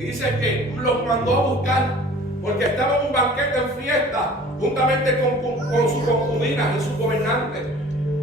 Y dice que los mandó a buscar porque estaba en un banquete en fiesta juntamente con sus concubinas y sus gobernantes.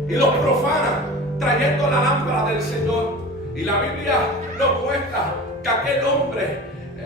Y los profanan trayendo la lámpara del Señor. Y la Biblia nos muestra que aquel hombre,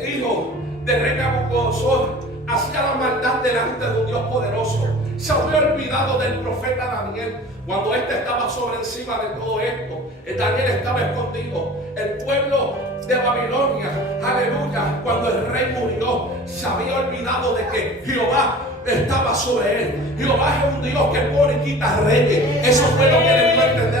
hijo de rey Nabucodonosor, hacía la maldad delante de un Dios poderoso. Se había olvidado del profeta Daniel. Cuando éste estaba sobre encima de todo esto, Daniel estaba escondido. El pueblo de Babilonia, aleluya, cuando el rey murió, se había olvidado de que Jehová estaba sobre él. Jehová es un Dios que pone y quita reyes. Eso fue lo que le dio a entender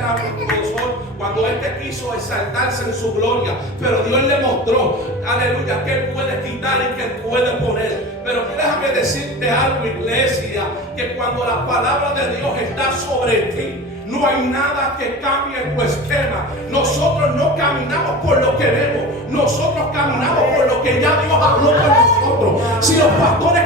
a Nabucodonosor cuando éste quiso exaltarse en su gloria. Pero Dios le mostró, aleluya, que él puede quitar y que él puede poner. Pero déjame decirte algo, iglesia, que cuando la palabra de Dios está sobre ti, no hay nada que cambie en tu esquema. Nosotros no caminamos por lo que vemos. Nosotros caminamos por lo que ya Dios habló con nosotros. Si los pastores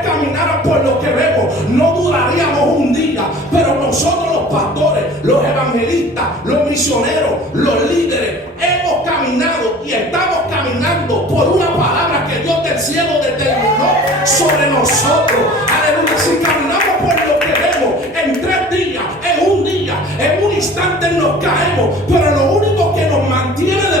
caminaran por lo que vemos, no duraríamos un día. Pero nosotros los pastores, los evangelistas, los misioneros, los líderes, hemos caminado y estamos caminando por una palabra que Dios del cielo determinó sobre nosotros. Aleluya. Si caminamos por lo que vemos, en 3 días, en un día, en un instante nos caemos, pero lo único que nos mantiene de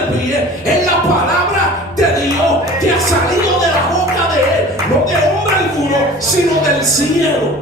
pie es la palabra de Dios que ha salido de la boca de Él, no de hombre alguno, sino del cielo.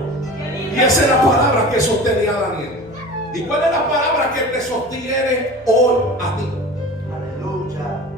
Y esa es la palabra que sostenía a Daniel. ¿Y cuál es la palabra que te sostiene hoy a ti? Aleluya.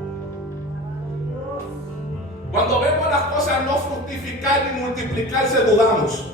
Cuando vemos las cosas no fructificar ni multiplicarse, dudamos.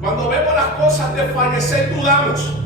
Cuando vemos las cosas desfallecer, dudamos.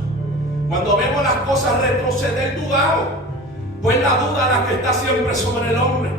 Cuando vemos las cosas retroceder, dudamos. Pues la duda es la que está siempre sobre el hombre.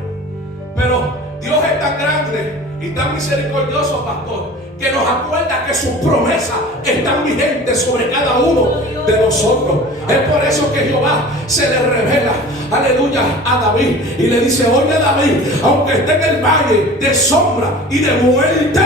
Pero Dios es tan grande y tan misericordioso, pastor, que nos acuerda que sus promesas están vigentes sobre cada uno de nosotros. Es por eso que Jehová se le revela, aleluya, a David y le dice: oye, David, aunque esté en el valle de sombra y de muerte,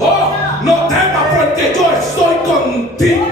oh, no temas, porque yo estoy contigo.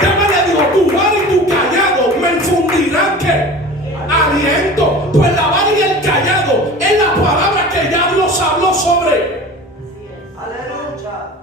¿Qué me le digo? Tu vara y tu callado me infundirán ¿qué? Aliento. Pues la vara y el callado es la palabra que ya Dios habló sobre. Aleluya.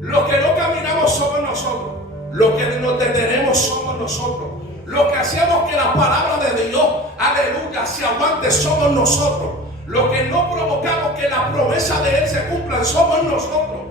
Los que no caminamos somos nosotros. Los que nos detenemos somos nosotros. Los que hacemos que la palabra de Dios, aleluya, se aguante somos nosotros. Los que no provocamos que la promesa de Él se cumpla somos nosotros.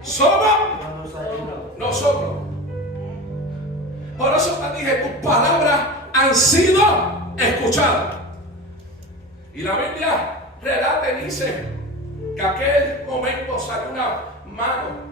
Somos nosotros. Por eso te dije, tus palabras han sido escuchadas. Y la Biblia relata y dice que aquel momento salió una mano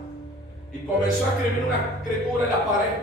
y comenzó a escribir una escritura en la pared.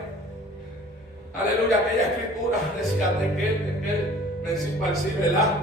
Aleluya, aquella escritura decía: de que principal, sí, ¿verdad?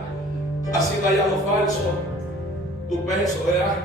Ha sido hallado falso tu peso, ¿verdad?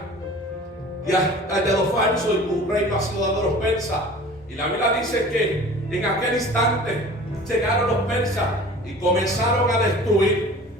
Y ha hallado falso y tu reino ha sido dado a los persas. Y la Biblia dice que en aquel instante llegaron los persas y comenzaron a destruir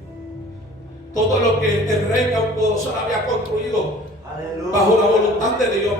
todo lo que el rey Nabucodonosor había construido. Aleluya. Bajo la voluntad de Dios.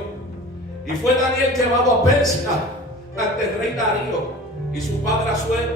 Y fue Daniel llevado a Persia ante el rey Darío y su padre Asuero.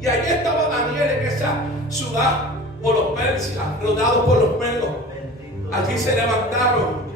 Y allí estaba Daniel en esa ciudad por los persas, rodeado por los medos. Allí se levantaron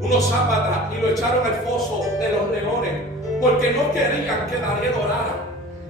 unos zápatas y lo echaron al foso de los leones, porque no querían que Daniel orara.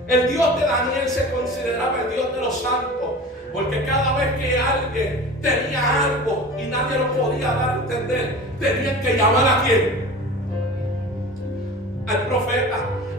El Dios de Daniel se consideraba el Dios de los santos, porque cada vez que alguien tenía algo y nadie lo podía dar a entender, tenían que llamar ¿a quién? Al profeta,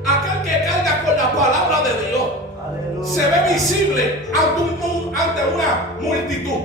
aquel que carga con la palabra de Dios. Aleluya. Se ve visible ante una multitud.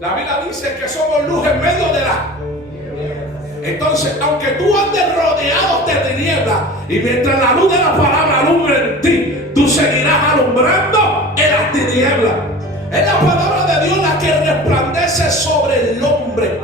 La Biblia dice que somos luz en medio de la... Entonces, aunque tú andes rodeado de tinieblas, y mientras la luz de la palabra alumbre en ti, tú seguirás alumbrando en las tinieblas. Es la palabra de Dios la que resplandece sobre el hombre.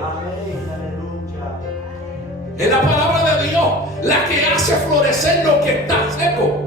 Es la palabra de Dios la que hace florecer lo que está seco.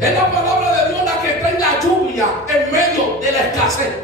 Es la palabra de Dios la que trae la lluvia en medio de la escasez.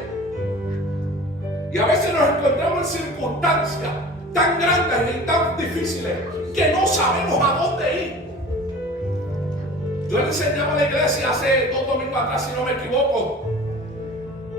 Y a veces nos encontramos en circunstancias tan grandes y tan difíciles que no sabemos a dónde ir. Yo le enseñaba a la iglesia hace 2 domingos atrás, si no me equivoco,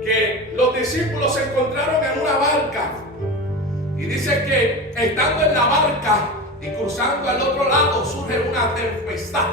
que los discípulos se encontraron en una barca. Y dice que estando en la barca y cruzando al otro lado surge una tempestad.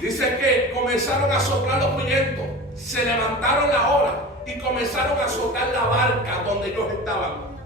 Dice que comenzaron a soplar los vientos, se levantaron la ola y comenzaron a azotar la barca donde ellos estaban.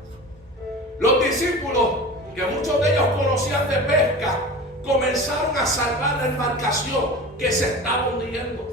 Los discípulos, que muchos de ellos conocían de pesca, comenzaron a salvar la embarcación que se estaba hundiendo.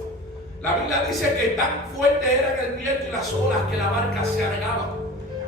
La Biblia dice que tan fuerte era el viento y las olas que la barca se anegaba.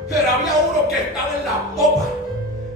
Pero había uno que estaba en la popa.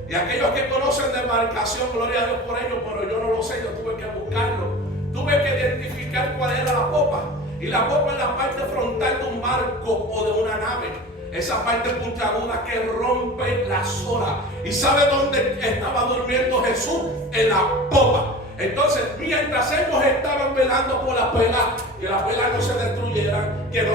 Y aquellos que conocen de embarcación, gloria a Dios por ello, pero yo no lo sé, yo tuve que buscarlo. Tuve que identificar cuál era la popa. Y la popa es la parte frontal de un barco o de una nave. Esa parte puntiaguda que rompe las olas. ¿Y sabe dónde estaba durmiendo Jesús? En la popa. Entonces, mientras ellos estaban velando por las velas, que las velas no se destruyeran, que no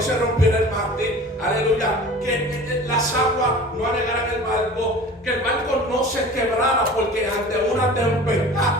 se rompiera el mástil, aleluya, que las aguas no anegaran el barco, que el barco no se quebrara, porque ante una tempestad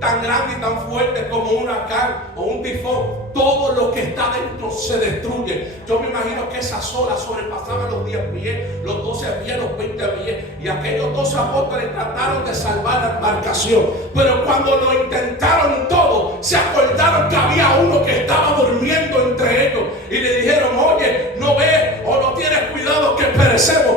tan grande y tan fuerte como un huracán o un tifón, todo lo que está dentro se destruye. Yo me imagino que esas olas sobrepasaban los 10 pies, los 12 pies, los 20 pies, y aquellos 12 apóstoles trataron de salvar la embarcación, pero cuando lo intentaron todo, se acordaron que había uno que estaba durmiendo entre ellos, y le dijeron: oye, no ves o no tienes cuidado que perecemos.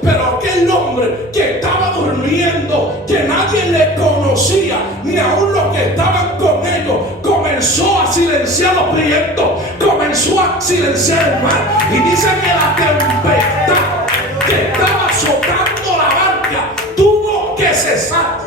Pero aquel hombre que estaba durmiendo, que nadie le conocía, ni aún los que estaban con ellos, comenzó a silenciar los vientos, comenzó a silenciar el mar, y dice que la tempestad que estaba azotando la barca tuvo que cesar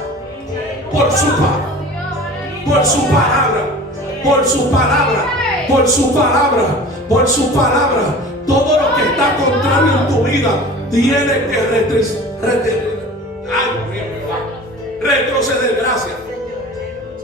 por su palabra, por su palabra, por su palabra, por su palabra, por su palabra. Todo lo que está contrario en tu vida tiene que retroceder. Gracias.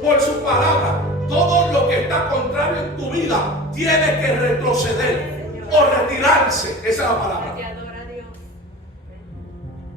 Por su palabra, todo lo que está contrario en tu vida tiene que retroceder o retirarse. Esa es la palabra.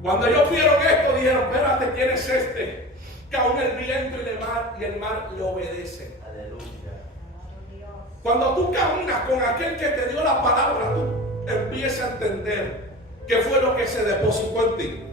Cuando ellos vieron esto, dijeron: espérate, ¿quién es este? Que aún el viento y el mar le obedecen. Aleluya. Cuando tú caminas con aquel que te dio la palabra, tú empiezas a entender qué fue lo que se depositó en ti.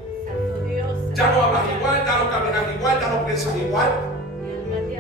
Ya no hablas igual, ya no caminas igual, ya no piensas igual.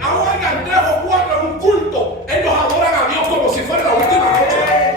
Aún hayan 3 o 4 en un culto, ellos adoran a Dios como si fuera la última noche.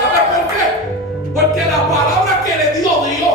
¿Sabes por qué? Porque la palabra que le dio Dios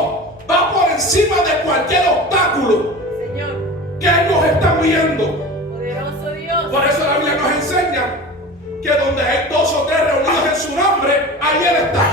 va por encima de cualquier obstáculo que ellos están viendo. Por eso la Biblia nos enseña que donde hay 2 o 3 reunidos en su nombre, ahí Él está.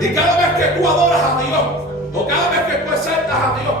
Y cada vez que tú adoras a Dios, o cada vez que tú exaltas a Dios,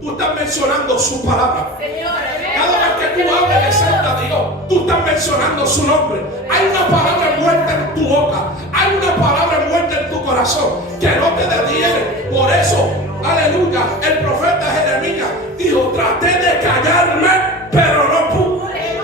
tú estás mencionando su palabra. Cada vez que tú hablas y exaltas a Dios, tú estás mencionando su nombre. Hay una palabra muerta en tu boca, hay una palabra muerta en tu corazón que no te detiene. Por eso, aleluya, el profeta Jeremías dijo: traté de callarme, pero no pude.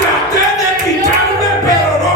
Traté de quitarme, pero no.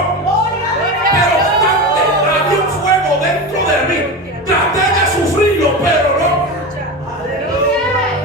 Pero había un fuego dentro de mí. Traté de sufrirlo, pero no.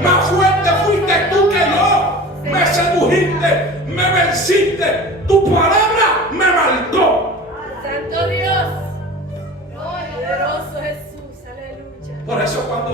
Más fuerte fuiste tú que yo. Me sedujiste, me venciste. Tu palabra me marcó. Santo Dios. Poderoso Jesús. Aleluya. Por eso cuando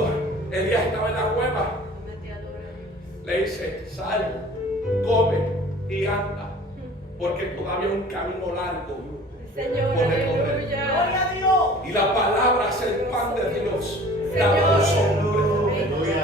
Elías estaba en la cueva, le dice: sal, come y anda, porque todavía hay un camino largo Señor, por recorrer. aleluya. Gloria a Dios. Y la palabra es el pan de Dios dado a los hombres.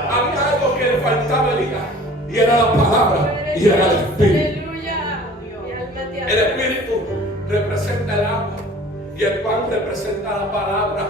Había algo que le faltaba a Elías, y era la palabra, y era el Espíritu. Aleluya. El Espíritu representa el agua, y el pan representa la palabra.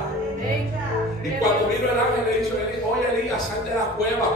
Y cuando vino el ángel le dijo: oye Elías, sal de la cueva.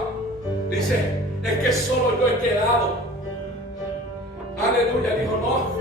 Dice: es que solo yo he quedado. Aleluya. Dijo: no,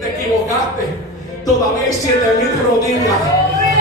te equivocaste. Todavía hay 7,000 rodillas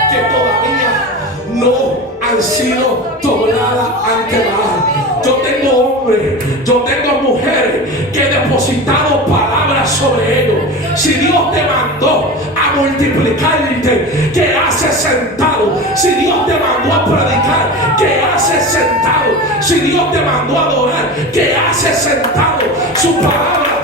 que todavía no han sido dobladas ante Baal. Yo tengo hombres, yo tengo mujeres que he depositado palabras sobre ellos. Si Dios te mandó a multiplicarte, ¿qué haces sentado? Si Dios te mandó a predicar, ¿qué haces sentado? Si Dios te mandó a adorar, ¿qué haces sentado? Su palabra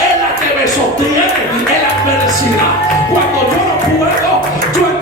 es la que me sostiene en la adversidad. Cuando yo no puedo, yo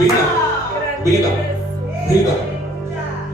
vida, vida,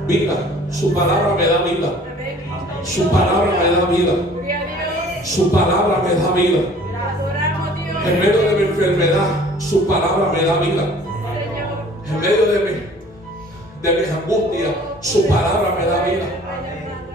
vida. Su palabra me da vida. Amén. Su palabra me da vida. Gloria a Dios. Su palabra me da vida. Adoramos Dios. En medio de mi enfermedad, su palabra me da vida. Señor. En medio de mis angustias, su palabra me da vida.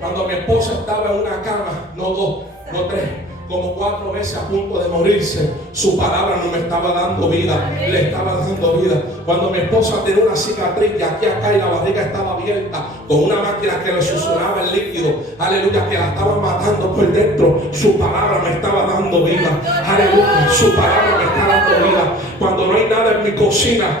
Cuando mi esposa estaba en una cama, no dos, no tres, como 4 veces a punto de morirse, su palabra no me estaba dando vida, le estaba dando vida. Cuando mi esposa tenía una cicatriz y aquí acá y la barriga estaba abierta, con una máquina que le susurraba el líquido, aleluya, que la estaba matando por dentro, su palabra me estaba dando vida. Aleluya, su palabra me está dando vida. Cuando no hay nada en mi cocina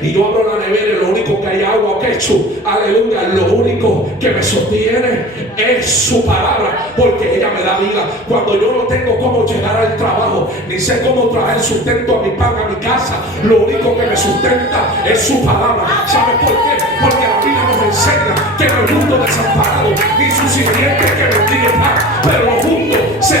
y yo abro la nevera y lo único que hay agua o ketchup, aleluya, lo único que me sostiene es su palabra, porque ella me da vida. Cuando yo no tengo cómo llegar al trabajo, ni sé cómo traer sustento a mi pan, a mi casa, lo único que me sustenta es su palabra. ¿Sabes por qué? Porque la Biblia nos enseña que en el mundo desamparado ni su sirviente que bendiga pan, pero lo justo se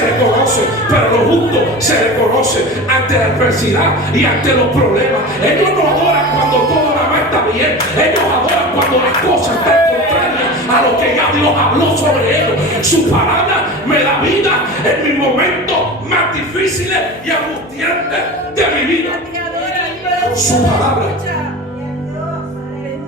reconoce, pero lo justo se reconoce ante la adversidad y ante los problemas. Ellos no adoran cuando todo nada más está bien, ellos adoran cuando las cosas están contrarias a lo que ya Dios habló sobre ellos. Su palabra me da vida en mis momentos más difíciles y angustiantes de mi vida. Te adora Dios. Su palabra. Bendito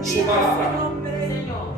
Su palabra. su nombre, Señor.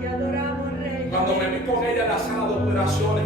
Te adoramos, Rey. Cuando me vi con ella en la sala de operaciones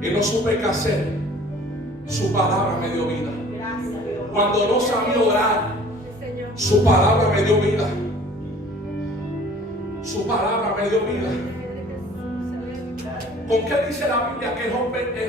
y no supe qué hacer, su palabra me dio vida. Cuando no sabía orar, Señor. su palabra me dio vida. Su palabra me dio vida. ¿Con qué dice la Biblia que el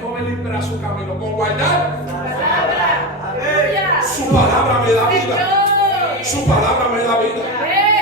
joven limpia su camino? Con guardar. Palabra. Aleluya. Su palabra me da vida. Señor. Su palabra me da vida.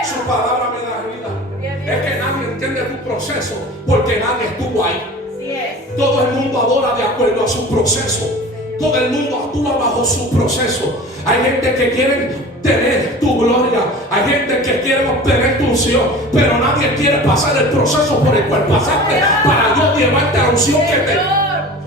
Su palabra me da vida. Es que nadie entiende tu proceso porque nadie estuvo ahí. Así es. Todo el mundo adora de acuerdo a su proceso. Todo el mundo actúa bajo su proceso. Hay gente que quiere tener tu gloria. Hay gente que quiere obtener tu unción. Pero nadie quiere pasar el proceso por el cual pasaste para yo llevarte a la unción que te... Señor.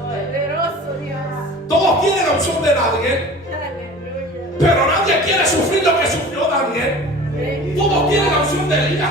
Poderoso Dios. Todos quieren la unción de Daniel, Aleluya. pero nadie quiere sufrir lo que sufrió Daniel. Amén. Todos quieren la unción de Elías,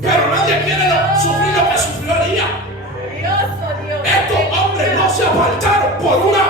pero nadie quiere sufrir lo que sufrió Elías. Glorioso Dios. Estos hombres no se apartaron por una.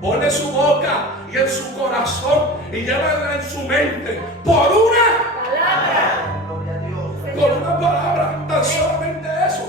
Pone su boca y en su corazón y llévala en su mente por una. Palabra. Gloria a Dios. Por una palabra, tan solamente eso,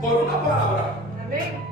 por una palabra. Amén.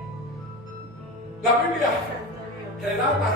La Biblia Santo Dios. relata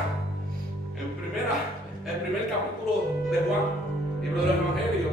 el primer capítulo de Juan, libro del Evangelio,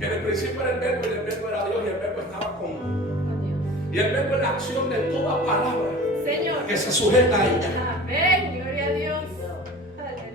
que en el principio era el verbo y el verbo era Dios y el verbo estaba con. Con Dios. Y el verbo es la acción de toda palabra Señor. que se sujeta a ella. Amén. Gloria a Dios.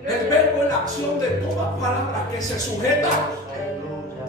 El Aleluya. verbo es la acción de toda palabra que se sujeta. Aleluya.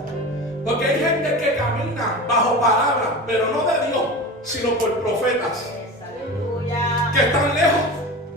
Porque hay gente que camina bajo palabras, pero no de Dios, sino por profetas Aleluya. que están lejos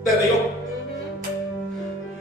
de Dios.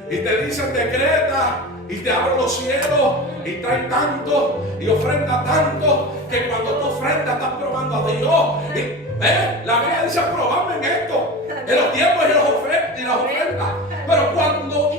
Y te dicen decreta y te abro los cielos y trae tanto y ofrenda tanto que cuando tú ofrendas estás probando a Dios. Y la Biblia dice probarme en esto, en los tiempos y las ofrendas. Pero cuando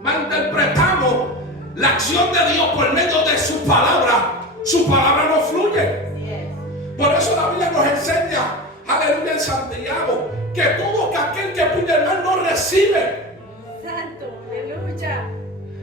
malinterpretamos la acción de Dios por medio de su palabra no fluye. Por eso la Biblia nos enseña, aleluya, en Santiago, que todo aquel que pide el mal no recibe, Santo. Aleluya.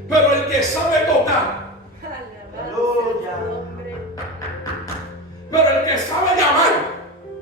pero el que sabe tocar, Alabanza a su nombre. pero el que sabe llamar,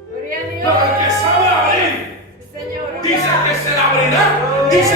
Gloria a pero el Dios. que sabe abrir, Señor. dice que se le abrirá, dice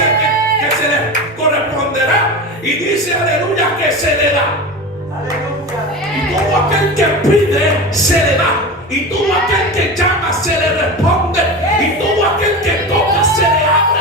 que se le corresponderá y dice, aleluya, que se le da. Aleluya. Y todo aquel que pide se le da. Y todo aquel que llama se le responde. Y todo aquel que toca se le abre.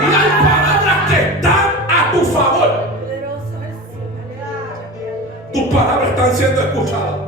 Y hay palabras que están a tu favor. Poderoso Jesús. Aleluya. Tus palabras están siendo escuchadas.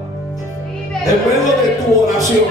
En medio de tu oración,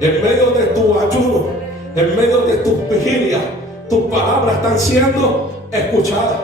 en medio de tu ayuno, en medio de tus vigilias, tus palabras están siendo escuchadas.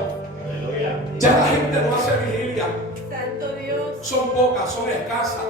Ya la gente no hace vigilia. Santo Dios. Son pocas, son escasas.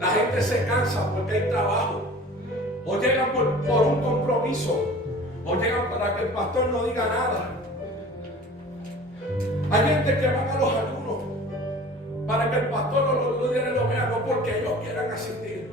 La gente se cansa porque hay trabajo. O llegan por un compromiso. o llegan para que el pastor no diga nada. Hay gente que van a los ayunos para que el pastor o los líderes lo vean, no porque ellos quieran asistir.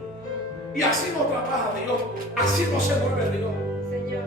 Y así no trabaja Dios, así no se mueve Dios. Señor.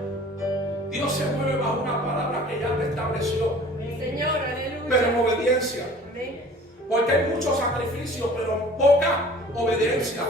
Dios se mueve bajo una palabra que ya te estableció, Señor, aleluya. pero en obediencia. Amén. Porque hay mucho sacrificio, pero poca obediencia.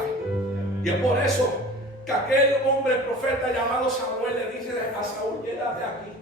Y es por eso que aquel hombre profeta llamado Samuel le dice a Saúl: quédate aquí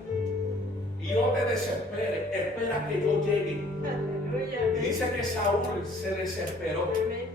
y no te desesperes, espera que yo llegue. Aleluya. Y dice que Saúl se desesperó. Amén.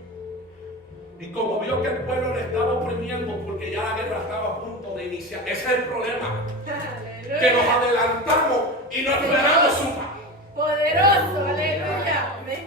Y como vio que el pueblo le estaba oprimiendo porque ya la guerra estaba a punto de iniciar. Ese es el problema. Aleluya. Que nos adelantamos y no esperamos su paz. Poderoso, aleluya. Amén.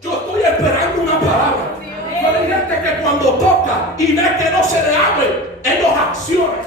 Yo estoy esperando una palabra. Pero hay gente que cuando toca y ve que no se le abre, ellos accionan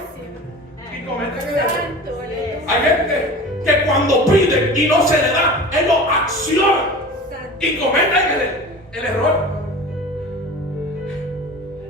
y cometen el error. Santo, aleluya. Hay gente que cuando piden y no se le da, ellos accionan Santo. y cometen el error.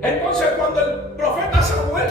Entonces cuando el profeta Samuel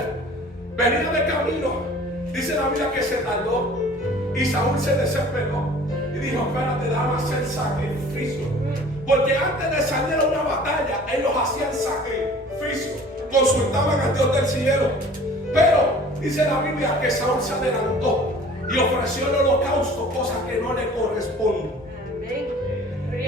venía de camino, dice la Biblia que se tardó y Saúl se desesperó y dijo: espérate, dame hacer sacrificio. Porque antes de salir a una batalla, ellos hacían sacrificio, consultaban al Dios del cielo. Pero dice la Biblia que Saúl se adelantó y ofreció el holocausto, cosa que no le corresponde. Amén.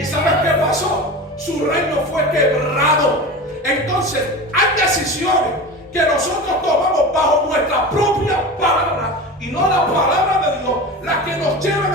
¿Y sabes qué pasó? Su reino fue quebrado. Entonces hay decisiones que nosotros tomamos bajo nuestra propia palabra y no la palabra de Dios, las que nos llevan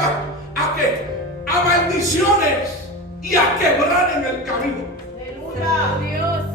a maldiciones y a quebrar en el camino. Aleluya. Dios.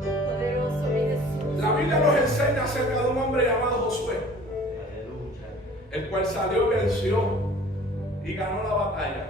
Poderoso, mi Jesús. La Biblia nos enseña acerca de un hombre llamado Josué, el cual salió y venció y ganó la batalla.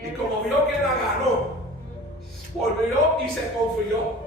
Y como vio que la ganó, volvió y se confió.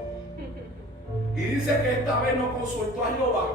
Y dice que esta vez no consultó a Jehová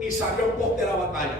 y salió en pos de la batalla.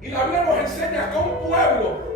Y la Biblia nos enseña que un pueblo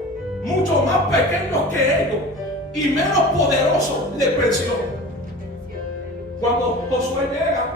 mucho más pequeño que ellos y menos poderoso le venció. Cuando Josué llega,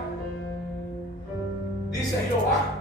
dice Jehová: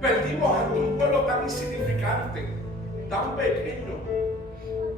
perdimos ante un pueblo tan insignificante, tan pequeño,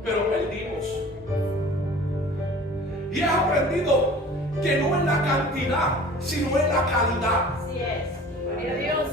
pero perdimos. Y he aprendido que no es la cantidad, sino es la calidad. Así es. Gloria a Dios.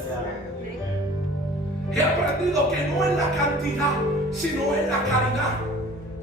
He aprendido que no es la cantidad, sino es la calidad.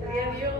Gloria a Dios.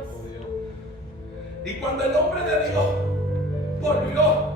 Y cuando el hombre de Dios volvió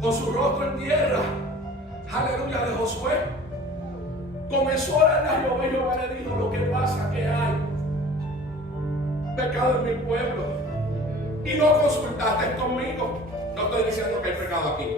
con su rostro en tierra, aleluya, de Josué, comenzó a orar a Jehová y Jehová le dijo: lo que pasa que hay pecado en mi pueblo y no consultaste conmigo. No estoy diciendo que hay pecado aquí,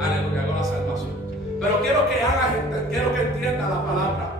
aleluya, con la salvación, pero quiero que hagas, quiero que entiendas la palabra.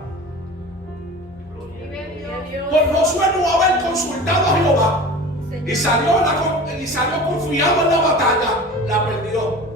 Gloria a Dios. Por Josué no haber consultado a Jehová y salió confiado en la batalla, la perdió.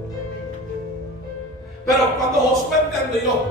Pero cuando Josué entendió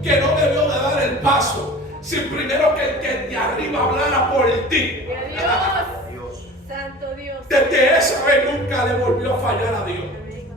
que no debió de dar el paso sin primero que el que de arriba hablara por ti, Gloria a Dios. Santo Dios. desde esa vez nunca le volvió a fallar a Dios. Amén.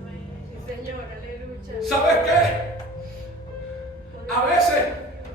Sí, Señor, aleluya. ¿Sabes qué? A veces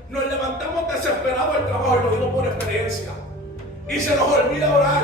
nos levantamos desesperados del trabajo, y lo digo por experiencia, y se nos olvida orar.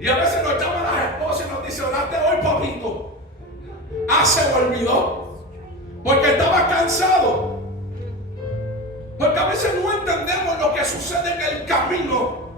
Y a veces nos llaman las esposas y nos dicen: oraste hoy, papito. Se me olvidó, porque estaba cansado. Porque a veces no entendemos lo que sucede en el camino,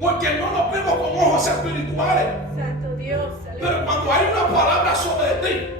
porque no nos vemos con ojos espirituales. Santo Dios. Pero cuando hay una palabra sobre ti,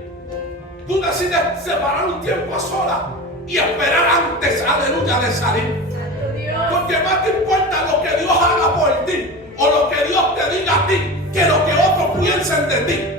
tú decides separar un tiempo a solas y esperar antes, aleluya, de salir. Santo Dios. Porque más te importa lo que Dios haga por ti o lo que Dios te diga a ti que lo que otros piensen de ti.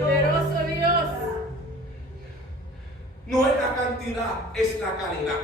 Poderoso Dios. No es la cantidad, es la calidad.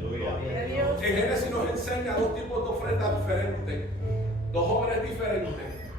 Gloria a Dios. En Génesis nos enseña dos tipos de ofrendas diferentes, dos jóvenes diferentes.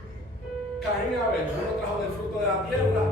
Caín y Abel, uno trajo del fruto de la tierra,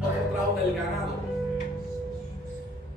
otro trajo del ganado.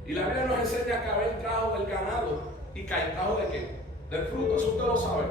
Y la Biblia nos enseña que Abel trajo del ganado y Caín trajo de qué? Del fruto, eso usted lo sabe.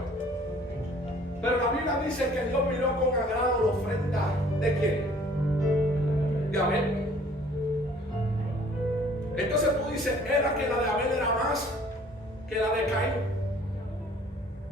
Pero la Biblia dice que Dios miró con agrado la ofrenda de quién? De Abel. dices, era que la de Abel era más que la de Caín.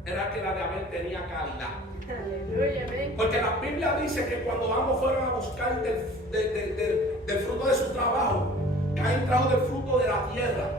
Era que la de Abel tenía calidad. Aleluya, amén. Porque la Biblia dice que cuando ambos fueron a buscar del fruto de su trabajo, Caín trajo del fruto de la tierra.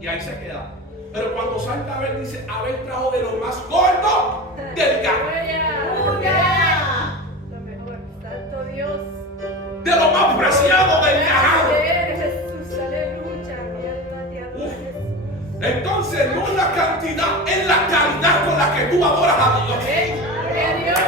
Y ahí se queda. Pero cuando salta Abel, dice, Abel trajo de lo más gordo del ganado. Aleluya. Lo mejor, santo Dios. De lo más preciado del ganado. Jesús, aleluya. Mi alma te adora, Jesús. Entonces no es la cantidad, es la calidad con la que tú adoras a Dios. Gloria a Dios.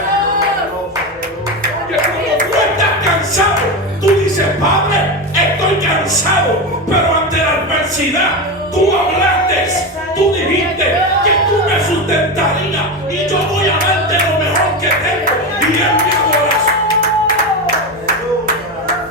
Que cuando tú estás cansado, tú dices, Padre, estoy cansado, pero ante la adversidad, tú hablaste, tú dijiste que tú me sustentarías y yo voy a darte lo mejor que tengo y es mi adoración.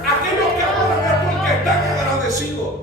Aquellos que adoran es porque están agradecidos.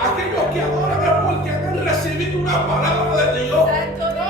Aquellos que adoran es porque han recibido una palabra de Dios. Santo Dios.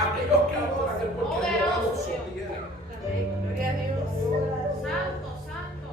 Aquellos que adoran es porque han dado su dinero. Amén. Gloria a Dios.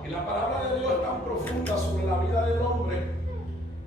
Y la palabra de Dios es tan profunda sobre la vida del hombre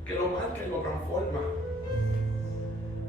que lo marca y lo transforma.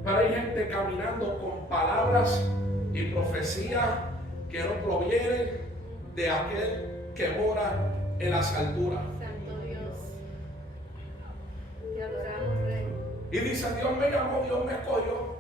Pero hay gente caminando con palabras y profecías que no provienen de aquel que mora en las alturas. Santo Dios. Te adoramos, Rey. Y dice, Dios me llamó, Dios me escogió.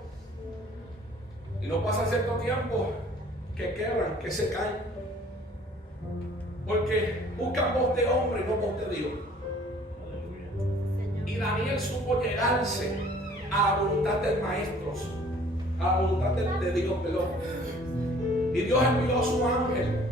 Y no pasa cierto tiempo que quebran, que se caen. Porque buscan voz de hombre y no voz de Dios. Y Daniel supo llegarse a la voluntad del maestro, a la voluntad de Dios, perdón. Y Dios envió a su ángel.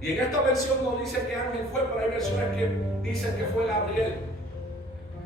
Y en esta versión no dice que ángel fue, pero hay versiones que dicen que fue Gabriel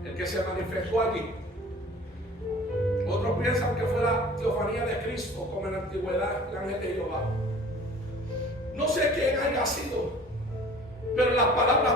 el que se manifestó allí. Otros piensan que fue la teofanía de Cristo, como en la antigüedad el ángel de Jehová. No sé quién haya sido, pero las palabras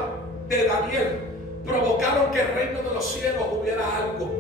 de Daniel provocaron que el reino de los cielos hubiera algo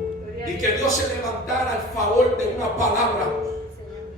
y que Dios se levantara al favor de una palabra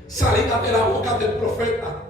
salida de la boca del profeta.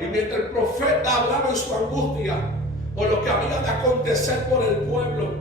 Y mientras el profeta hablaba en su angustia por lo que había de acontecer por el pueblo,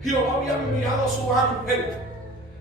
Jehová había enviado a su ángel.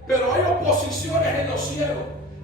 Pero hay oposiciones en los cielos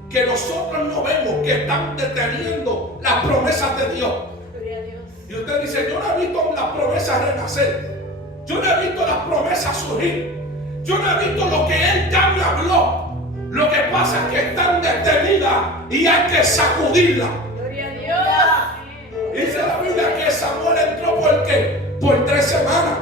que nosotros no vemos, que están deteniendo las promesas de Dios. Gloria a Dios. Y usted dice, yo no he visto las promesas renacer. Yo no he visto las promesas surgir. Yo no he visto lo que Él ya me habló. Lo que pasa es que están detenidas y hay que sacudirlas. Gloria a Dios. Dice la Biblia que Samuel entró ¿por qué? Por 3 semanas.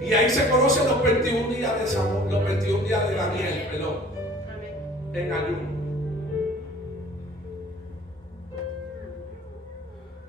Y ahí se conocen los 21 días de Samuel, los 21 días de Daniel, perdón, Amén. en ayuno.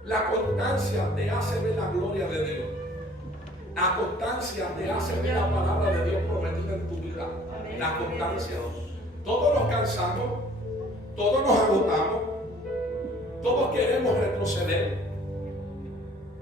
La constancia te hace ver la gloria de Dios. La constancia te hace ver la palabra de Dios prometida en tu vida. La constancia. Todos nos cansamos, todos nos agotamos, todos queremos retroceder.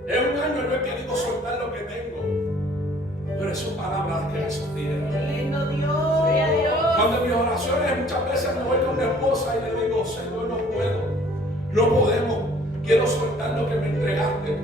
En un año no he querido soltar lo que tengo, pero es su palabra la que me sostiene. Lindo Dios. Gloria a Dios. Cuando en mis oraciones muchas veces me voy con mi esposa y le digo, Señor, no puedo, no podemos, quiero soltar lo que me entregaste.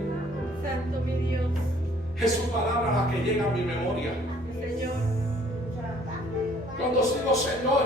Santo mi Dios. Es su palabra la que llega a mi memoria. Señor. Cuando sigo, Señor,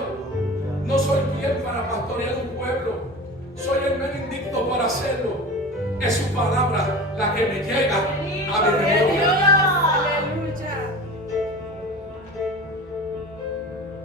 no soy quien para pastorear un pueblo, soy el benedicto para hacerlo. Es su palabra la que me llega a mi Gloria a memoria. Dios. Aleluya.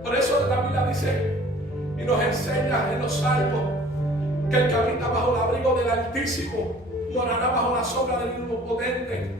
Por eso la Biblia dice y nos enseña en los salmos que el que habita bajo el abrigo del Altísimo morará bajo la sombra del Omnipotente.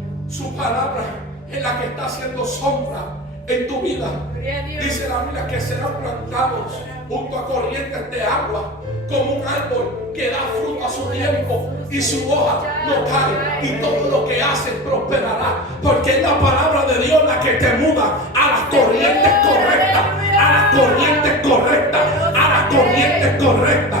Su palabra es la que está haciendo sombra en tu vida. Gloria a Dios. Dice la Biblia que serán plantados junto a corrientes de agua, como un árbol que da fruto a su tiempo y su hoja no cae, y todo lo que hace prosperará, porque es la palabra de Dios la que te muda a las corrientes correctas, a las corrientes correctas, a las corrientes correctas,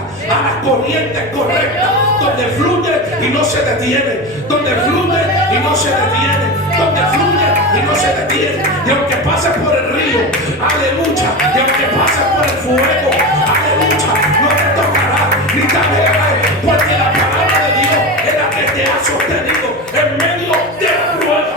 a las corrientes correctas, donde fluye y no se detiene, donde fluye y no se detiene, donde fluye y no se detiene. Y aunque pases por el río, aleluya, y aunque pases por el fuego, aleluya, no te tocará ni te alegrará, porque la palabra de Dios es la que te ha sostenido en medio de la prueba.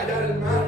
callar el mar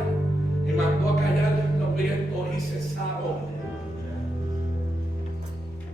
y mandó a callar los vientos y cesaron.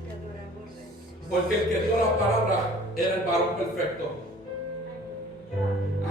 Te adoramos, Rey. Porque el que dio la palabra era el varón perfecto.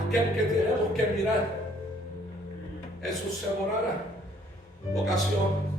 Aquel que tenemos que mirar en su semanal vocación.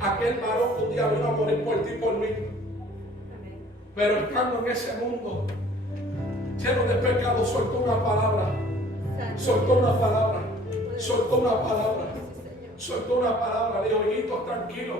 Aquel varón que un día vino a morir por ti y por mí. Amén. Pero estando en ese mundo lleno de pecado, soltó una palabra. Soltó una palabra. Soltó una palabra. Soltó una palabra. Dijo, hijitos, tranquilos,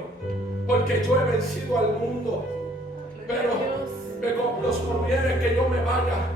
porque yo he vencido al mundo. Pero los conviene que yo me vaya,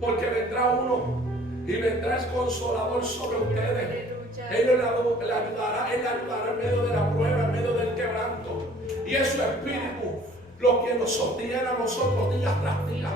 porque vendrá uno y vendrá el consolador sobre ustedes. Él le ayudará en medio de la prueba, en medio del quebranto. Y es su espíritu lo que nos sostiene a nosotros día tras día.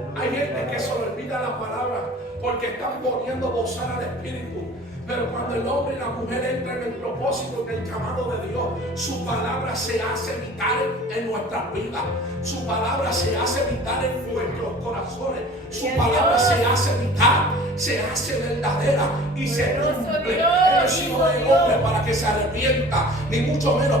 Hay gente que se le olvida la palabra porque están poniendo gozar al espíritu. Pero cuando el hombre y la mujer entran en el propósito, en el llamado de Dios, su palabra se hace vital en nuestras vidas. Su palabra se hace vital en nuestros corazones. Su palabra se hace vital, se hace verdadera y se cumple. Él es hijo de hombre para que se arrepienta, ni mucho menos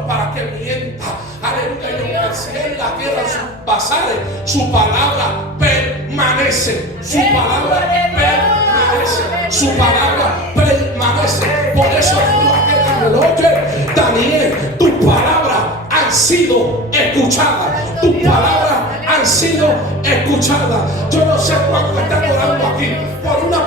para que mienta. Aleluya. Y aunque el cielo y la tierra pasaran, su palabra permanece. Su palabra permanece. Su palabra permanece. Por eso dijo aquel noche, Daniel, tus palabras han sido escuchadas. Tus palabras han sido escuchadas. Yo no sé cuánto están orando aquí por una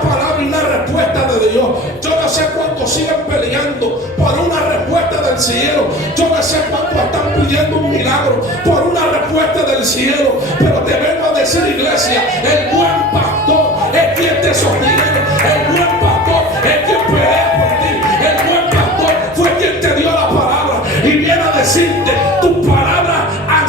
palabra y una respuesta de Dios. Yo no sé cuánto siguen peleando por una respuesta del cielo. Yo no sé cuánto están pidiendo un milagro por una respuesta del cielo. Pero te vengo a decir, iglesia, el buen pastor es quien te sostiene. El buen pastor es quien pelea por ti. El buen pastor fue quien te dio la palabra y viene a decirte, tus palabras han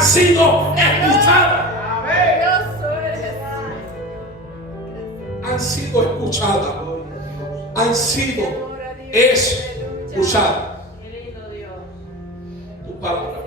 sido escuchadas. Han sido escuchadas. Han sido escuchadas. Tu palabra.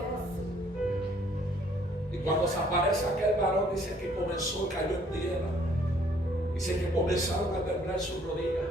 Y cuando se aparece aquel varón, dice que comenzó, cayó en tierra. Dice que comenzaron a temblar sus rodillas.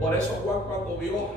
Por eso Juan, cuando vio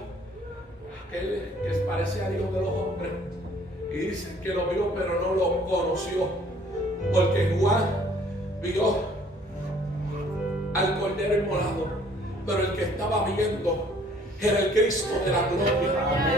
aquel que parecía Dios de los hombres, y dice que lo vio pero no lo conoció, porque Juan vio al Cordero inmolado, pero el que estaba viendo era el Cristo de la gloria,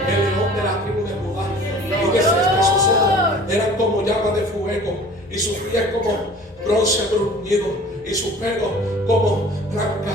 el león de la tribu de Judá. Y dice que sus ojos eran como llamas de fuego y sus pies como bronce bruñido y sus pelos como blanca,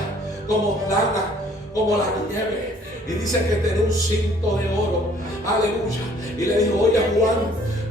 como lana, como la nieve. Y dice que tenía un cinto de oro. Aleluya. Y le dijo, oye Juan,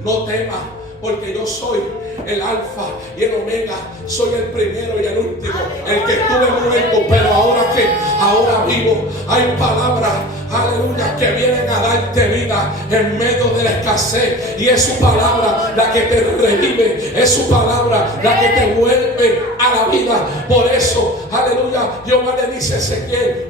no temas, porque yo soy el alfa y el omega, soy el primero y el último, el que estuve muerto, pero ahora vivo. Hay palabras, aleluya, que vienen a darte vida en medio de la escasez, y es su palabra la que te revive, es su palabra la que te vuelve a la vida. Por eso, aleluya, Jehová le dice a Ezequiel,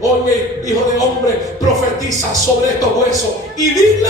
oye, hijo de hombre, profetiza sobre estos huesos y dile,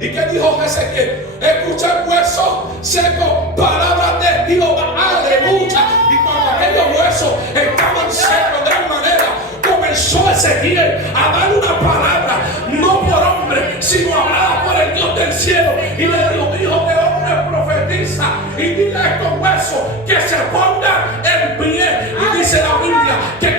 ¿y qué dijo Ezequiel? Escuchar huesos secos, palabras de Jehová, aleluya. Y cuando aquellos huesos estaban secos de gran manera, comenzó Ezequiel a dar una palabra, no por hombre, sino hablada por el Dios del cielo. Y le dijo, hijo de hombre, profetiza y dile a estos huesos que se pongan en pie. Y dice la Biblia que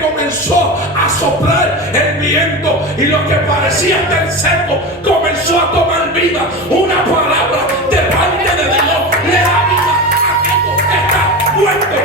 comenzó a soplar el viento y lo que parecía estar seco comenzó a tomar vida. Una palabra de parte de Dios le da vida a aquello que está muerto.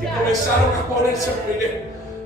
Y comenzaron a ponerse en pie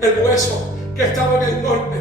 el hueso que estaba en el norte,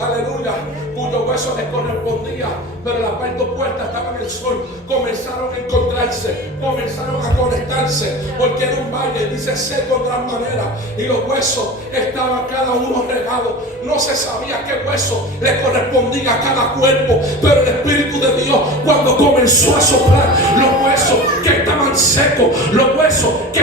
aleluya, cuyo hueso les correspondía, pero la parte opuesta estaba en el sol. Comenzaron a encontrarse, comenzaron a conectarse, porque era un valle, dice, seco de gran manera, y los huesos estaban cada uno regados. No se sabía qué hueso le correspondía a cada cuerpo, pero el Espíritu de Dios, cuando comenzó a soplar, los huesos que estaban secos, los huesos que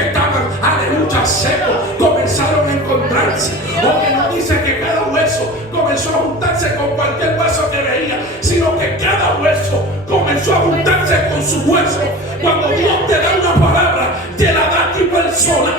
estaban, aleluya, secos, comenzaron a encontrarse. Porque no dice que cada hueso comenzó a juntarse con cualquier hueso que veía, sino que cada hueso comenzó a juntarse con su hueso. Cuando Dios te da una palabra, te la da a tu persona.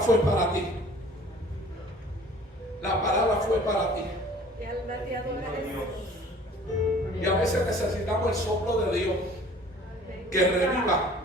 fue para ti. La palabra fue para ti. Mi alma te adora, Jesús. Y a veces necesitamos el soplo de Dios que reviva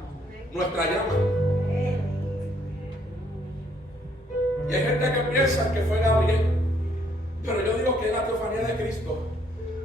nuestra llama. Y hay gente que piensa que fue Gabriel, pero yo digo que es la teofanía de Cristo,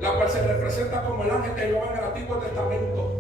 la cual se representa como el ángel que Jehová en el Antiguo Testamento,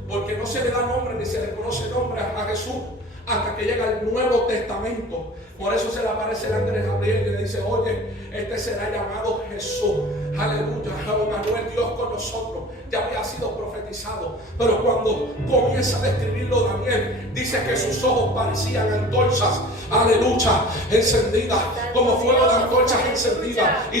porque no se le da nombre ni se le conoce nombre a Jesús hasta que llega el Nuevo Testamento. Por eso se le aparece el ángel Gabriel y le dice: oye, este será llamado Jesús. Aleluya, Manuel, Dios con nosotros. Ya había sido profetizado, pero cuando comienza a describirlo Daniel, dice que sus ojos parecían antorchas, aleluya, encendidas, como fuego de antorchas encendidas, y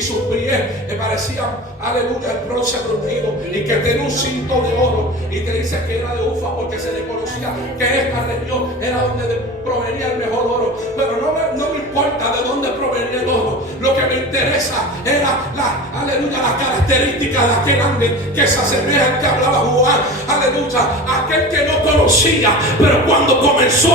sus pies parecían, aleluya, el bronce bruñido, y que tiene un cinto de oro, y te dice que era de Ufa, porque se le conocía que esta región era donde provenía el mejor oro. Pero no me importa de dónde provenía el oro, lo que me interesa era aleluya, la característica de aquel ángel que se asemeja al que hablaba Juan, aleluya, aquel que no conocía, pero cuando comenzó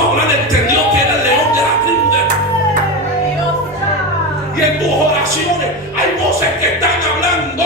a hablar entendió que era el león de la tribu de... Y en tus oraciones hay voces que están hablando,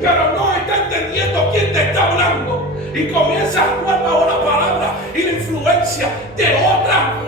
pero no está entendiendo quién te está hablando, y comienza a actuar bajo la palabra y la influencia de otra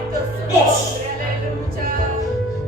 voz.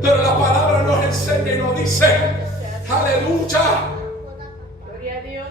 Pero la palabra nos enseña y nos dice, aleluya, Gloria a Dios.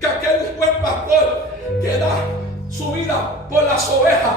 que aquel buen pastor que da su vida por las ovejas,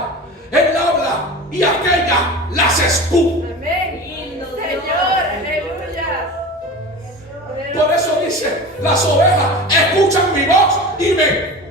él habla y aquellas las escucha. Amén. Señor, aleluya. Por eso dice, las ovejas escuchan mi voz y me...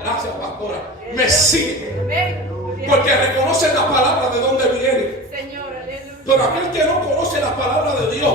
Gracias, pastora. Me siguen. Amén. Porque reconocen la palabra de dónde viene. Señor, aleluya. Pero aquel que no conoce la palabra de Dios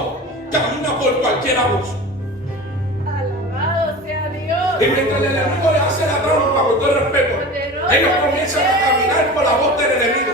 camina por cualquier voz. Alabado sea Dios. Y mientras el enemigo le hace la trampa, con todo el respeto, ellos comienzan a caminar por la voz del enemigo.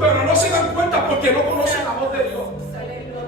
Pero no se dan cuenta porque no conocen la voz de Dios.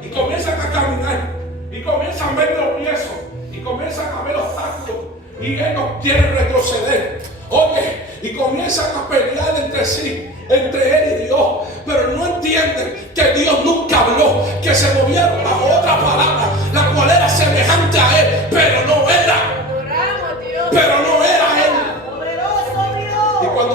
Y comienzan a caminar. Y comienzan a ver los pies. Y comienzan a ver los tactos. Y ellos quieren retroceder. Oye, y comienzan a pelear entre sí, entre él y Dios, pero no entienden que Dios nunca habló, que se movieron bajo otra palabra, la cual era semejante a él, pero no era. Adoramos, Dios. Pero no era él. Poderoso Dios. Y cuando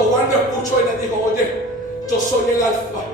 Juan lo escuchó y le dijo: oye, yo soy el alfa,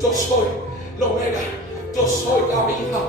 yo soy el omega, yo soy la vida,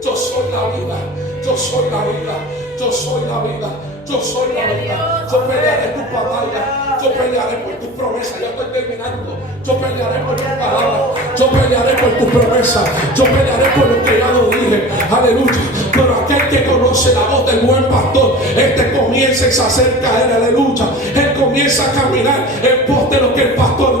yo soy la vida, yo soy la vida, yo soy la vida. Yo soy la vida. Yo pelearé tu batalla. Yo pelearé por tus promesas. Ya estoy terminando. Yo pelearé por tus palabras. Yo pelearé por tus promesas. Yo pelearé por lo que ya lo dije. Aleluya. Pero aquel que conoce la voz del buen pastor, este comienza y se acerca a él. Aleluya. Él comienza a caminar en pos de lo que el pastor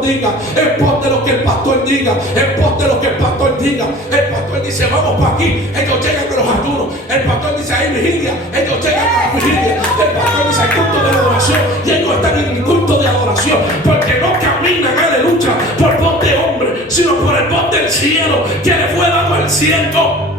diga. En pos de lo que el pastor diga. En pos de lo que el pastor diga. El pastor dice: vamos para aquí. Ellos llegan con los ayunos. El pastor dice: hay vigilia. Ellos llegan con la vigilia. El pastor dice: hay culto de adoración. Y ellos están en el culto de adoración, porque no caminan, aleluya, por voz de hombre, sino por el voz del cielo, que le fue dado al cielo.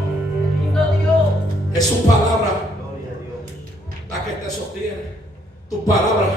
Es su palabra la que te sostiene. Tus palabras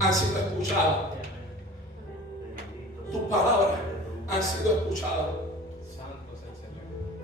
han sido escuchadas. Tus palabras han sido escuchadas.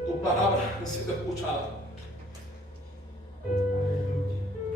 Tus palabras han sido escuchadas.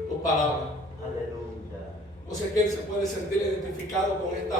Tus palabras. No sé quién se puede sentir identificado con esta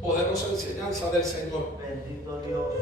poderosa enseñanza del Señor. Bendito Dios.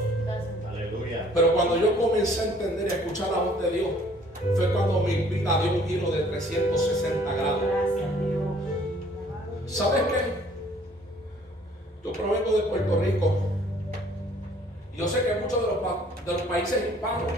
Aleluya. Pero cuando yo comencé a entender y a escuchar la voz de Dios, fue cuando mi vida dio un giro de 360 grados. ¿Sabes qué? Yo provengo de Puerto Rico. Y yo sé que muchos de los países hispanos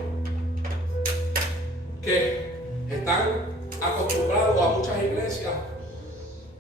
que están acostumbrados a muchas iglesias,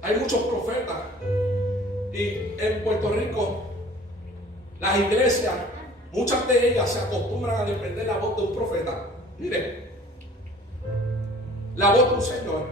hay muchos profetas. Y en Puerto Rico, las iglesias, muchas de ellas se acostumbran a depender la voz de un profeta. Mire, la voz de un Señor.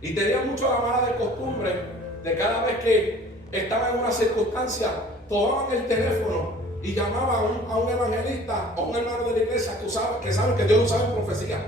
Y tenían mucho la mala de costumbre de cada vez que estaban en una circunstancia, tomaban el teléfono y llamaban a un evangelista o a un hermano de la iglesia que saben que Dios usa en profecía,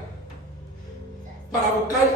para buscar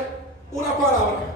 una palabra.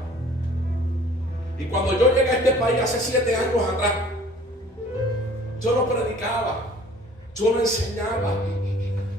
Y cuando yo llegué a este país hace 7 años atrás, yo no predicaba, yo no enseñaba,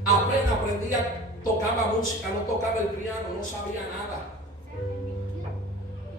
apenas aprendía, tocaba música, no tocaba el piano, no sabía nada.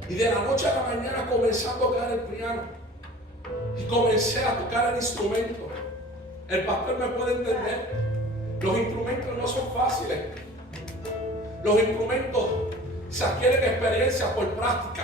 Y de la noche a la mañana comencé a tocar el piano y comencé a tocar el instrumento. El pastor me puede entender. Los instrumentos no son fáciles. Los instrumentos se adquieren experiencia por práctica.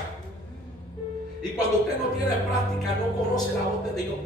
Y cuando usted no tiene práctica, no conoce la voz de Dios.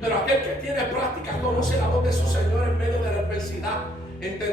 Pero aquel que tiene práctica conoce la voz de su Señor en medio de la adversidad, entre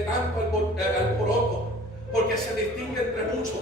tanto alboroto, porque se distingue entre muchos.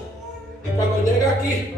Y cuando llegué aquí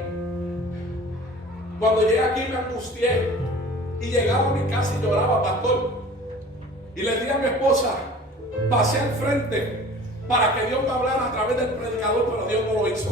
me angustié y llegaba a mi casa y lloraba, pastor. Y le dije a mi esposa, pasé al frente para que Dios me hablara a través del predicador, pero Dios no lo hizo.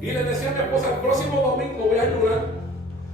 Y le decía a mi esposa, el próximo domingo voy a ayunar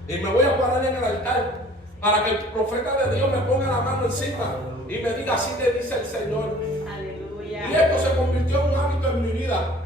y me voy a parar en el altar para que el profeta de Dios me ponga la mano encima y me diga, así te dice el Señor. Aleluya. Y esto se convirtió en un hábito en mi vida.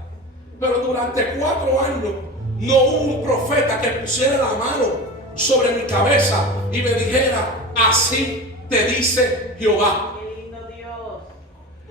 Pero durante 4 años no hubo un profeta que pusiera la mano sobre mi cabeza y me dijera, así te dice Jehová. Qué lindo Dios.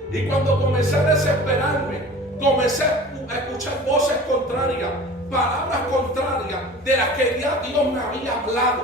Y cuando comencé a desesperarme, comencé a escuchar voces contrarias, palabras contrarias de las que ya Dios me había hablado.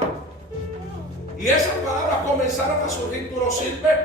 Y esas palabras comenzaron a surgir. Tú no sirves,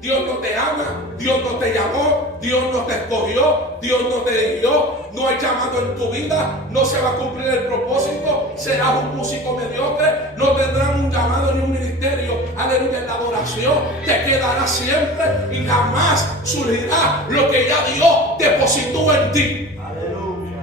Dios no te ama, Dios no te llamó, Dios no te escogió, Dios no te eligió, no hay llamado en tu vida, no se va a cumplir el propósito, serás un músico mediocre, no tendrás un llamado ni un ministerio, aleluya, en la adoración, te quedarás siempre y jamás surgirá lo que ya Dios depositó en ti. Aleluya.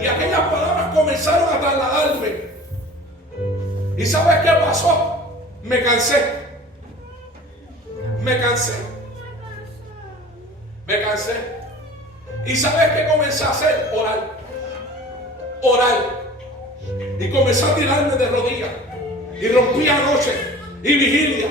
Y aquellas palabras comenzaron a trasladarme. ¿Y sabes qué pasó? Me cansé. ¿Y sabes qué comencé a hacer? Orar. Y comencé a tirarme de rodillas. Y rompía noche y vigilia.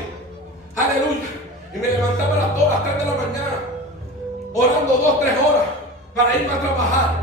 Aleluya. Y me levantaba a las 2, a las 3 de la mañana, orando 2, 3 horas para irme a trabajar.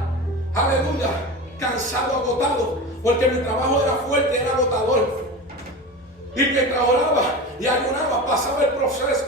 Aleluya. Cansado, agotado, porque mi trabajo era fuerte, era agotador. Y mientras oraba y ayunaba, pasaba el proceso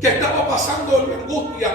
que estaba pasando en mi angustia.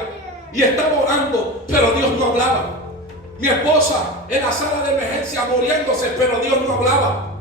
Y estaba orando, pero Dios no hablaba. Mi esposa en la sala de emergencia muriéndose, pero Dios no hablaba.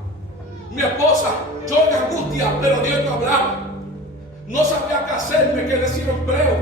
Mi esposa, yo en angustia, pero Dios no hablaba. No sabía qué hacer, me quedé sin empleo.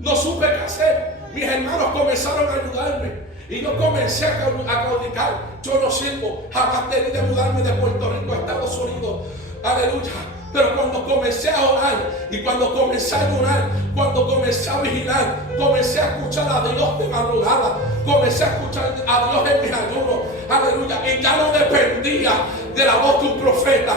No supe qué hacer. Mis hermanos comenzaron a ayudarme. Y yo comencé a claudicar. Yo no sirvo. Jamás tenía de mudarme de Puerto Rico a Estados Unidos. Aleluya. Pero cuando comencé a orar y cuando comencé a ayunar, cuando comencé a vigilar, comencé a escuchar a Dios de madrugada, comencé a escuchar a Dios en mis ayunos. Aleluya. Y ya no dependía de la voz de un profeta,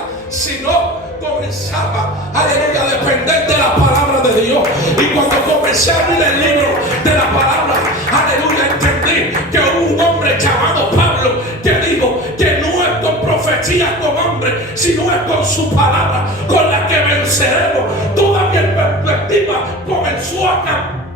sino comenzaba, aleluya, a depender de la palabra de Dios. Y cuando comencé a abrir el libro de la palabra, aleluya, entendí que hubo un hombre llamado Pablo que dijo que no es con profecías con hombre, sino es con su palabra con la que venceremos. Toda mi perspectiva comenzó a cambiar.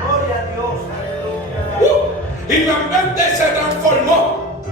Gloria a Dios. Aleluya. Y mi mente se transformó.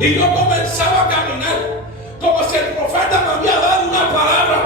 Y yo comenzaba a caminar como si el profeta me había dado una palabra.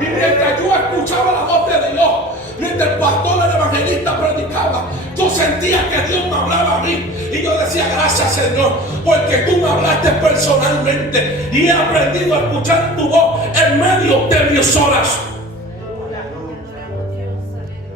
Y mientras yo escuchaba la voz de Dios, mientras el pastor, el evangelista predicaba, yo sentía que Dios me hablaba a mí. Y yo decía, gracias Señor, porque tú me hablaste personalmente. Y he aprendido a escuchar tu voz en medio de mis horas.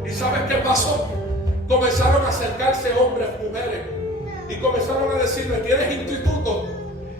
¿Y sabes qué pasó? Comenzaron a acercarse hombres, mujeres. Y comenzaron a decirme, ¿tienes instituto?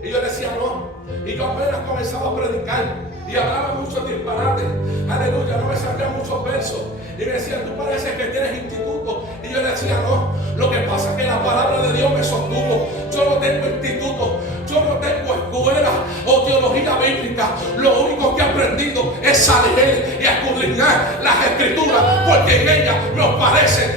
Y yo decía, no. Y yo apenas comenzaba a predicar. Y hablaba muchos disparates. Aleluya, no me sabía muchos versos. Y me decían, tú pareces que tienes instituto. Y yo decía, no. Lo que pasa es que la palabra de Dios me sostuvo. Yo no tengo instituto. Yo no tengo escuela o teología bíblica. Lo único que he aprendido es a leer y a escudriñar las escrituras, porque en ellas nos parece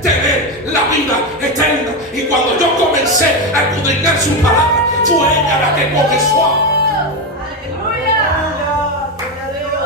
tener la vida eterna. Y cuando yo comencé a escudriñar su palabra, fue ella la que comenzó a...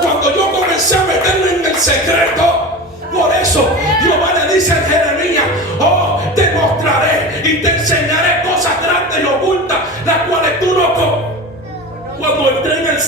Cuando yo comencé a meterme en el secreto, por eso Jehová le dice a Jeremías, oh, te mostraré y te enseñaré cosas grandes y ocultas, las cuales tú no comprendes.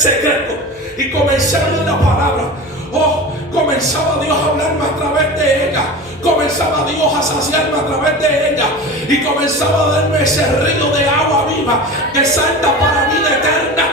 secreto y comencé a leer la palabra. Oh, comenzaba Dios a hablarme a través de ella. Comenzaba Dios a saciarme a través de ella. Y comenzaba a darme ese río de agua viva que salta para vida eterna.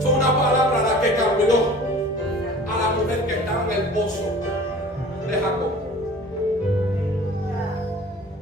Fue una palabra la que cambió a la mujer que estaba en el pozo de Jacob.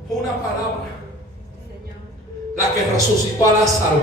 Fue una palabra la que resucitó a Lázaro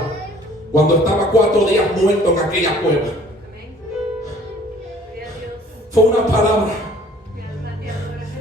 cuando estaba 4 días muerto en aquella cueva. Fue una palabra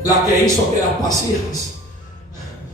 la que hizo que las vasijas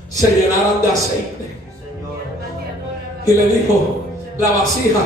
se llenaran de aceite. Y le dijo: la vasija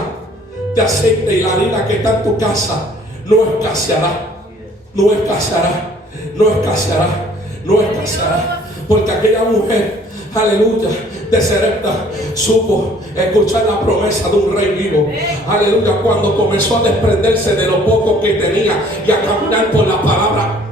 de aceite y la harina que está en tu casa no escaseará, no escaseará, no escaseará, no escaseará. Porque aquella mujer, aleluya, de Serepta, supo escuchar la promesa de un rey vivo. Aleluya, cuando comenzó a desprenderse de lo poco que tenía y a caminar por la palabra.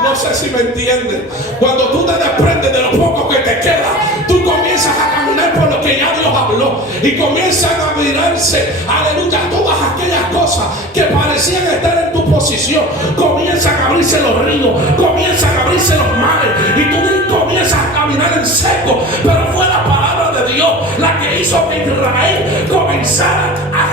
No sé si me entienden. Cuando tú te desprendes de lo poco que te queda, tú comienzas a caminar por lo que ya Dios habló. Y comienzan a mirarse, aleluya, todas aquellas cosas que parecían estar en tu posición. Comienzan a abrirse los ríos, comienzan a abrirse los mares. Y tú comienzas a caminar en seco. Pero fue la palabra de Dios la que hizo que Israel comenzara a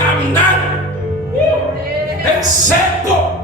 caminar en seco.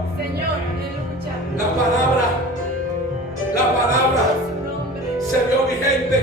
La palabra se vio vigente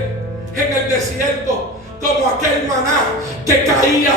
en el desierto como aquel maná que caía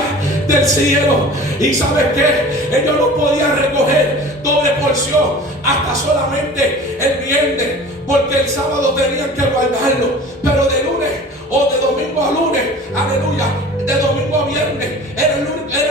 del cielo. Y ¿sabes qué? Ellos no podían recoger doble porción hasta solamente el viernes, porque el sábado tenían que guardarlo. Pero de lunes o de domingo a lunes, aleluya, de domingo a viernes eran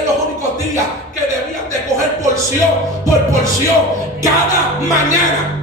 los únicos días que debían de coger porción por porción cada mañana.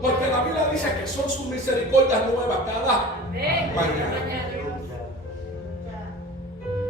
Porque la Biblia dice que son sus misericordias nuevas cada mañana.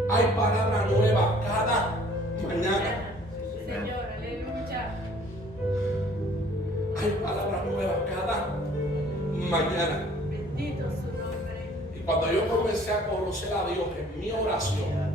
Hay palabra nueva cada mañana. Señor, aleluya. Hay palabra nueva cada mañana. Bendito su nombre. Y cuando yo comencé a conocer a Dios en mi oración,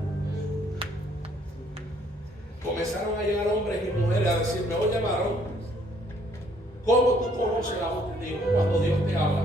comenzaron a llegar hombres y mujeres a decirme: oye, varón, ¿cómo tú conoces la voz de Dios cuando Dios te habla?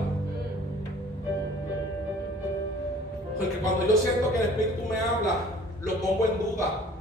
Porque cuando yo siento que el Espíritu me habla, lo pongo en duda.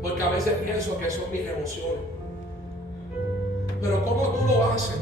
Porque a veces pienso que son mis emociones. Pero ¿cómo tú lo haces?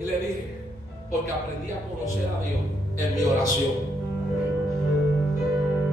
Y le dije: porque aprendí a conocer a Dios en mi oración.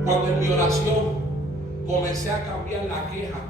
Cuando en mi oración comencé a cambiar la queja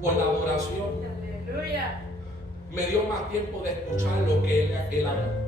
por la adoración, Aleluya. me dio más tiempo de escuchar lo que Él habló.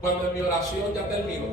Cuando en mi oración ya terminó,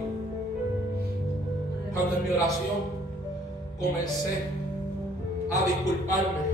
cuando en mi oración comencé a disculparme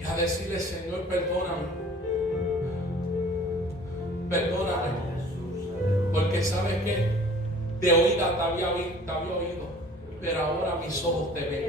y a decirle: Señor, perdóname, perdóname, porque sabes que de oída te había oído, pero ahora mis ojos te ven.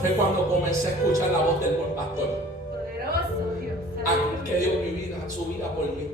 Fue cuando comencé a escuchar la voz del buen pastor, Poderoso Dios. aquel que dio mi vida, su vida por mí,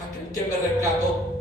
aquel que me rescató,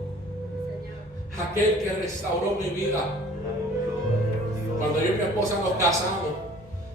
aquel que restauró mi vida. Cuando yo y mi esposa nos casamos,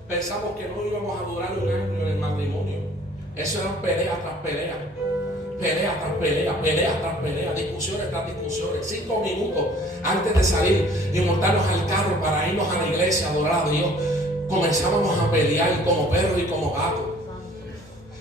pensamos que no íbamos a durar un año en el matrimonio. Eso eran pelea tras pelea, pelea tras pelea, pelea tras pelea, discusiones tras discusiones. 5 minutos antes de salir y montarnos al carro para irnos a la iglesia a adorar a Dios, comenzábamos a pelear como perros y como gatos.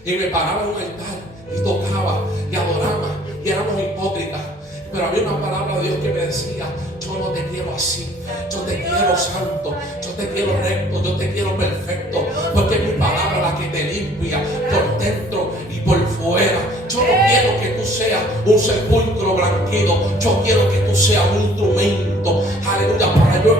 Y me paraba en un altar y tocaba y adoraba y éramos hipócritas. Pero había una palabra de Dios que me decía: yo no te quiero así, yo te quiero santo, yo te quiero recto, yo te quiero perfecto, porque es mi palabra la que te limpia por dentro y por fuera. Yo no quiero que tú seas un sepulcro blanquido, yo quiero que tú seas un instrumento, aleluya, para yo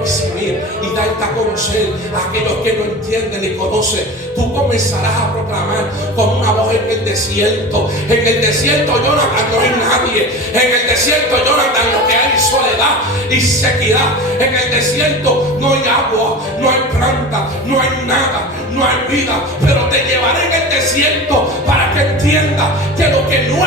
exhibir y darte a conocer a aquellos que no entienden ni conocen. Tú comenzarás a proclamar con una voz en el desierto. En el desierto, Jonathan, no hay nadie. En el desierto, Jonathan, lo que hay es soledad y sequedad. En el desierto no hay agua, no hay planta, no hay nada, no hay vida. Pero te llevaré en el desierto para que que entienda que lo que no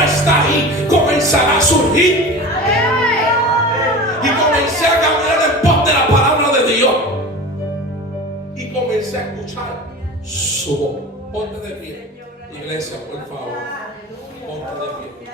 está ahí comenzará a surgir. Y comencé a caminar en pos de la palabra de Dios. Y comencé a escuchar su voz. Ponte de pie, iglesia, por favor. Ponte de pie.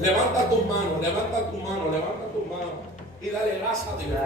Levanta tus manos, levanta tu mano, levanta tus manos. Y dale gracias a Dios.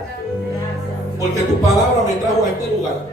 Porque tu palabra me trajo a este lugar.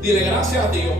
Dile gracias a Dios.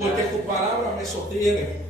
Porque tu palabra me sostiene.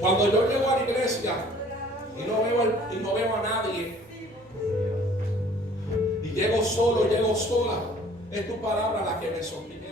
Cuando yo llego a la iglesia y no veo a nadie, y llego solo, llego sola, es tu palabra la que me sostiene.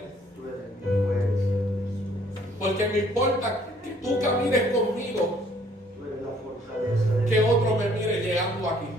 Porque me importa que tú camines conmigo, que otro me mire llegando aquí.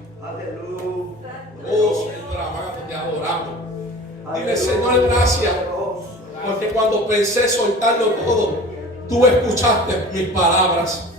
Oh Señor amado, te adoramos. Dile, Señor, gracias. Porque cuando pensé soltarlo todo, tú escuchaste mis palabras.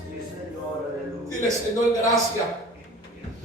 Dile, Señor, gracias.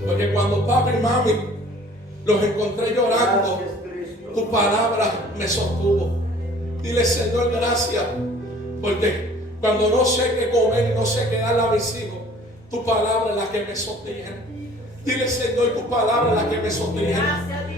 Porque cuando papi y mami los encontré llorando, tu palabra me sostuvo. Dile, Señor, gracias. Porque cuando no sé qué comer y no sé qué darle a mis hijos, tu palabra es la que me sostiene. Dile, Señor, tu palabra es la que me sostiene.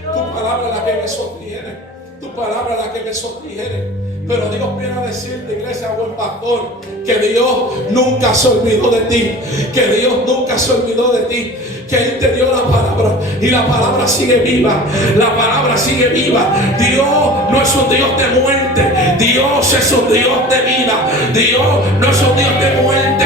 Tu palabra es la que me sostiene. Tu palabra es la que me sostiene. Pero Dios viene a decirte, iglesia, buen pastor, que Dios nunca se olvidó de ti. Que Dios nunca se olvidó de ti. Que Él te dio la palabra y la palabra sigue viva. La palabra sigue viva. Dios no es un Dios de muerte. Dios es un Dios de vida. Dios no es un Dios de muerte.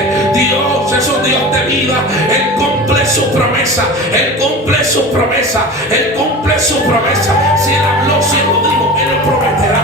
Dios es un Dios de vida. Él cumple su promesa. Él cumple su promesa. Él cumple su promesa. Si Él habló, si Él lo dijo, Él lo prometerá.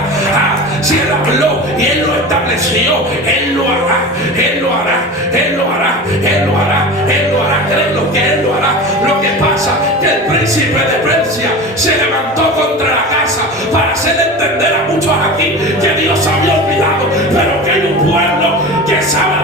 Si Él habló y Él lo estableció, Él lo hará. Él lo hará. Él lo hará. Él lo hará. Él lo hará. Créelo que Él lo hará. Lo que pasa es que el príncipe de Persia se levantó contra la casa para hacerle entender a muchos aquí que Dios había olvidado, pero que hay un pueblo que sabe.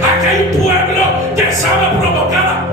Aquí hay un pueblo que sabe provocar.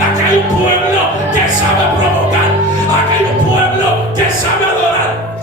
Aquí hay un pueblo que sabe provocar. Aquí hay un pueblo que sabe adorar.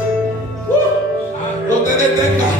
No te detengas,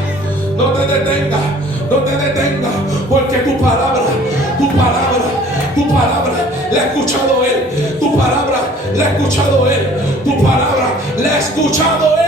no te detengas, no te detengas, porque tu palabra la ha escuchado Él. Tu palabra la ha escuchado Él. Tu palabra la ha escuchado Él.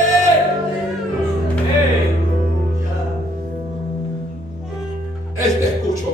Él te escuchó.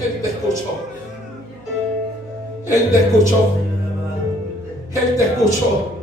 Él te escuchó. Él te escuchó. Él te escuchó.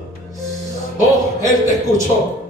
Oh, Él te escuchó.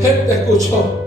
Él te escuchó.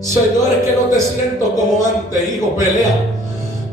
Señor, es que no te siento como antes, hijo, pelea.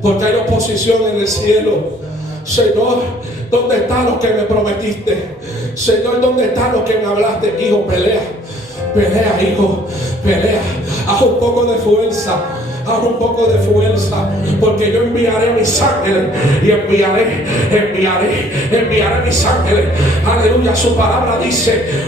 Porque hay oposición en el cielo. Señor, ¿dónde está lo que me prometiste? Señor, ¿dónde está lo que me hablaste? Hijo, pelea. Pelea, hijo, pelea. Haz un poco de fuerza. Haz un poco de fuerza. Porque yo enviaré mis ángeles. Y enviaré mis ángeles. Aleluya, su palabra dice,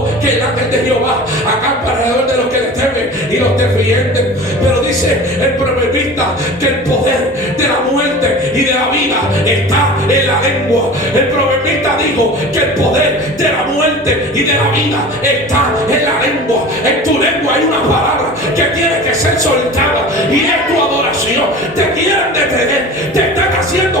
que el ángel de Jehová acampa alrededor de los que le temen y los defienden. Pero dice el proverbista que el poder de la muerte y de la vida está en la lengua. El proverbista dijo que el poder de la muerte y de la vida está en la lengua. En tu lengua hay una palabra que tiene que ser soltada y es tu adoración. Te quieren detener, te están haciendo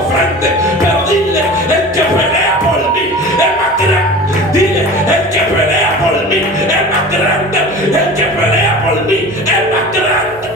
frente, pero dile, el que pelea por mí es más grande. Dile, el que pelea por mí es más grande. El que pelea por mí es más grande.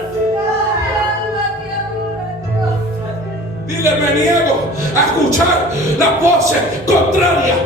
Dile, me niego a escuchar las voces contrarias.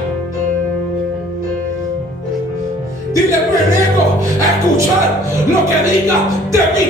Dile, me niego a escuchar lo que diga de mí.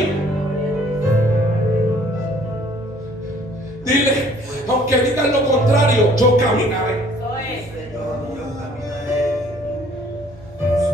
Dile, aunque digan lo contrario, yo caminaré.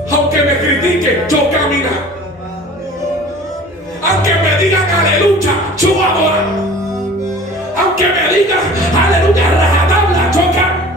Aunque me critiquen, yo caminaré. Aunque me digan aleluya, yo adoro. Aunque me digan aleluya, rajatabla, yo camino.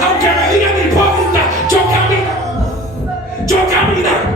Aunque me digan hipócrita, yo camino. Yo caminaré.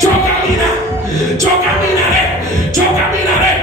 Yo caminaré. Yo caminaré. Yo caminaré.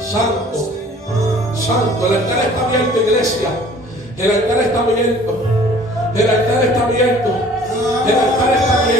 Santo, santo, el altar está abierto, iglesia. El altar está abierto. El altar está abierto. El altar está abierto.